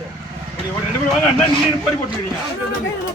ஒரு 2 பேர் வாங்க அண்ணா நீங்க பறி போட்டுறீங்க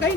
கை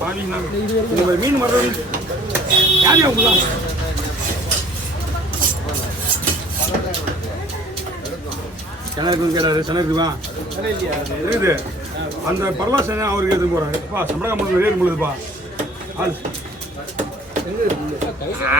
பாலினா இந்த மீன் மரம் யார் யாருங்களா கிணறுக்கு கேட்டாரு கிணறுக்குவா இருக்குது அந்த பரவாசனை அவருக்கு எதுவும் போறாருப்பா சம்பளம் மட்டும் ஏறு முழுதுப்பா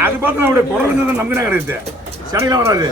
அது பார்த்து அவருடைய குறை நமக்கு என்ன கிடையாது சனைலாம் வராது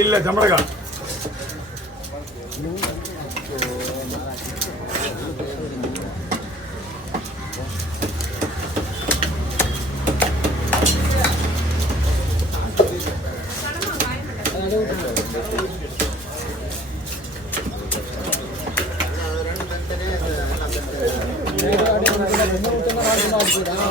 இல்லை சம்பளக்கா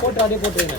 போட்டு அப்படியே போட்டுருங்க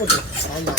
போட்டு ஆமாம்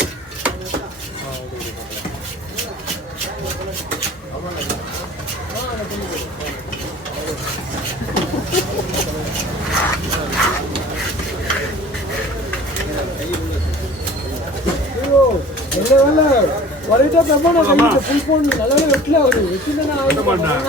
வரைட்டா பிரமாணம் கையில் ஃபுல் ஃபோன் நல்லாவே வெட்டில ஆகுது வெட்டி தானே ஆகுது மாட்டேன்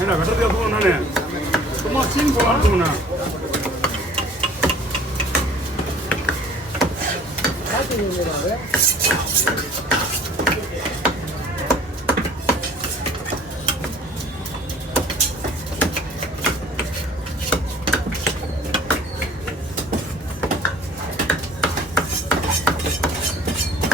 ஏன்னா வெட்டதுக்கு அப்புறம் நானே சும்மா சீன் போகலான்னு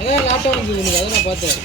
அதான் லேப்டாப் வந்து எனக்கு அதை நான் பார்த்தேன்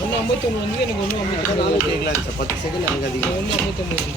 151 வந்து எனக்கு 151 10 செகண்ட் எனக்கு அதிகம் 159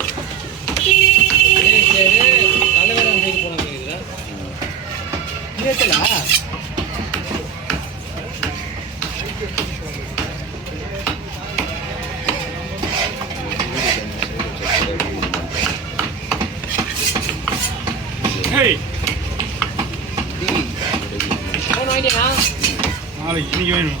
நாளைக்கு இன்னைக்கு வேணும்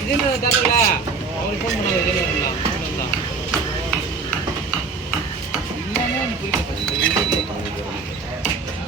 இது என்ன தரல அவருக்கு ஃபோன் பண்ணாத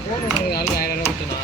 ஃபோன் பண்ணுறது ஆளுக்கு 1000 ரூபா கொடுத்தனா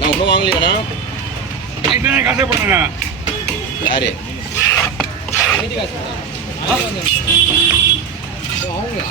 நான் ஒன்றும் வாங்கலையாண்ணா நைட்டு காசே பண்ணுங்க யாரு வீட்டு காசு அவங்களா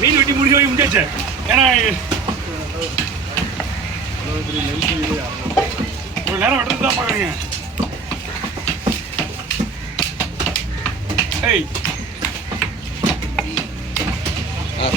மீன் வெட்டி முடிஞ்ச வரைக்கும் முடிஞ்சாச்சு ஏன்னா ஒரு நேரம் வெட்டுறது தான் பார்க்குறீங்க ஏய்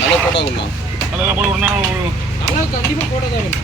தலை போட்டா ஒன்றா அதெல்லாம் போட ஒன்றா கண்டிப்பாக போட்டதான் வேணும்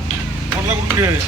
பொருளாக கொடுக்க முடியாது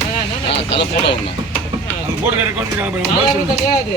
தலை போட்டா ஒன்றா அது போட்டு கிடையாது கிடையாது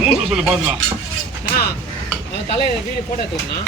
மூணு சொல்லு பார்த்துக்கலாம் தலையை வீடு போட்டா தூக்குனா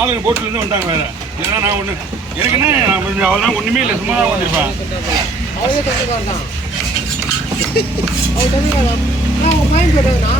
ஆளுங்க போட்டுலேருந்து வந்துட்டாங்க வேறு. ஏன்னா நான் ஒன்று எனக்கு என்ன அவெல்லாம் ஒன்றுமே இல்லை, சும்மா தான் வந்துருப்பேன். அவரே தமிழ்காரர் தான். அவர் தமிழ்காரர் தான். உங்கள் பையன் போயிட்டாங்கண்ணா.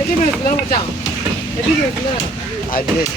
எத்தனை பேர் ஸ்கூலா மச்சான்? எத்தனை பேர் ஸ்கூலா? அஜய்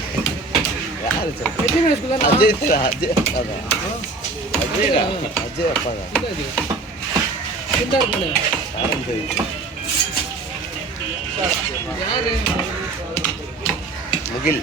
யாரு சார்? எத்தனை பேர் ஸ்கூலா? அஜய் அப்பா தான். அஜய் அப்பா தான். சிந்தா இருக்குண்ணே. யாரு? முகில்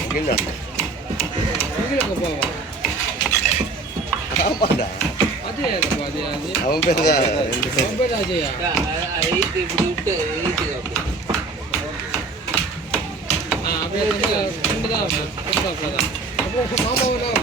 முகில் முகில் எங்க போவா? ஆமாடா அஜய் யாருப்பா? அஜய் அவன் பேர் தான் ரெண்டு பேர். ரொம்ப அஜயா? அப்படியே ரெண்டு தான் அப்புறம் மாமாவும் தான்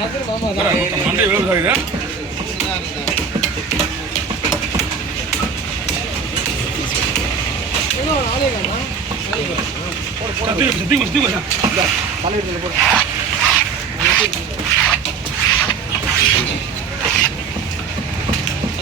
சக்கர மாமா தான். மண்டை எவ்வளோ சாகுது? எங்கே ஆலேகாண்ணா?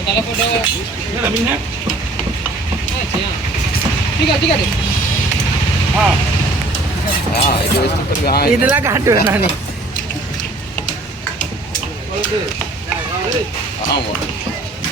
தலை போட்டோ டிக்கெட் இதெல்லாம் காட்டுவேன் நான். ஆமா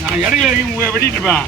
நான் இடையில வெட்டிட்டு இருப்பேன்,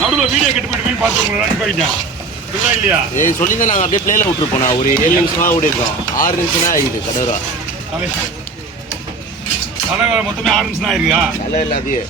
நடுவில் வீடியோ கட்டு போயிட்டு பார்த்து உங்களை போயிட்டேன் இல்லையா? ஏய் சொல்லிங்க, நாங்கள் அப்படியே பிளேல விட்டுருப்போம். நான் ஒரு 7 நிமிஷமா ஓடிருக்கோம். 6 நிமிஷம்னா இது கடவுரா தலைவர் மொத்தமே 6 நிமிஷம் தான் இருக்கா? தலை இல்லாதையே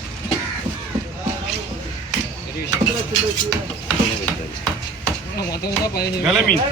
மொத்தம் தான் 15 விலை மீன்.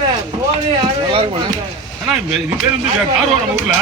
ஆனால் இது பேர் வந்து கார்வா நம்ம ஊரில்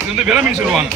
இது வந்து விலை மீன் சொல்லுவாங்க.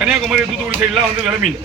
கன்னியாகுமரி தூத்துக்குடி சைட்லாம் வந்து விலை மீன்.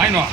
ஆயினுவா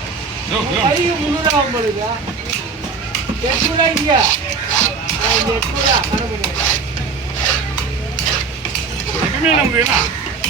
எப்பவுமே நமக்கு என்ன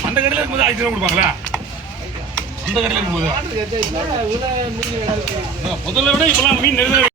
அந்த கடையில் இருக்கும்போது 1000 ரூபா கொடுப்பாங்களா? அந்த கடையில் இருக்கும்போது முதல்ல விட இப்பெல்லாம் மீன் நிறைய